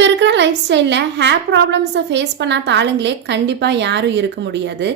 இப்போ இருக்கிற லைஃப் ஸ்டைலில் ஹேர் ப்ராப்ளம்ஸை ஃபேஸ் பண்ணாத ஆளுங்களே கண்டிப்பாக யாரும் இருக்க முடியாது.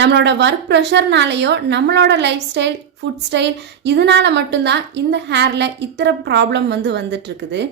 நம்மளோட ஒர்க் ப்ரெஷர்னாலேயோ நம்மளோட லைஃப் ஸ்டைல் ஃபுட் ஸ்டைல் இதனால மட்டும்தான் இந்த ஹேரில் இத்தனை ப்ராப்ளம் வந்துட்டுருக்குது.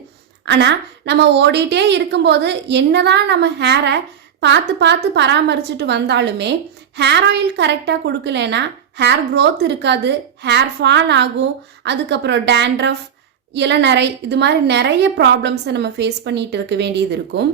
ஆனால் நம்ம ஓடிட்டே இருக்கும்போது என்னதான் நம்ம ஹேரை பார்த்து பார்த்து பராமரிச்சுட்டு வந்தாலுமே ஹேர் ஆயில் கரெக்டாக கொடுக்கலனா ஹேர் க்ரோத் இருக்காது, ஹேர் ஃபால் ஆகும், அதுக்கப்புறம் டேண்ட்ரஃப், இளநரை, இது மாதிரி நிறைய ப்ராப்ளம்ஸை நம்ம ஃபேஸ் பண்ணிகிட்டு இருக்க வேண்டியது இருக்கும்.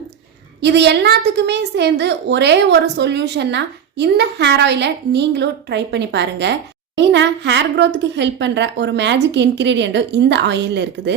இது எல்லாத்துக்குமே சேர்ந்து ஒரே ஒரு சொல்யூஷன்னா இந்த ஹேர் ஆயிலை நீங்களும் ட்ரை பண்ணி பாருங்கள். மெயினாக ஹேர் க்ரோத்துக்கு ஹெல்ப் பண்ணுற ஒரு மேஜிக் இன்க்ரீடியண்ட்டும் இந்த ஆயிலில் இருக்குது.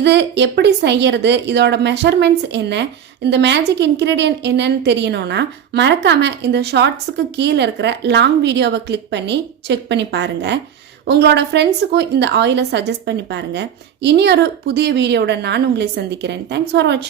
இது எப்படி செய்யறது, இதோட மெஷர்மெண்ட்ஸ் என்ன, இந்த மேஜிக் இன்க்ரீடியன்ட் என்னன்னு தெரியணும்னா மறக்காமல் இந்த ஷார்ட்ஸுக்கு கீழே இருக்கிற லாங் வீடியோவை கிளிக் பண்ணி செக் பண்ணி பாருங்கள். உங்களோட ஃப்ரெண்ட்ஸுக்கும் இந்த ஆயிலை சஜஸ்ட் பண்ணி பாருங்கள். இனி ஒரு புதிய வீடியோவுடன் நான் உங்களை சந்திக்கிறேன். தேங்க்ஸ் ஃபார் வாட்சிங்.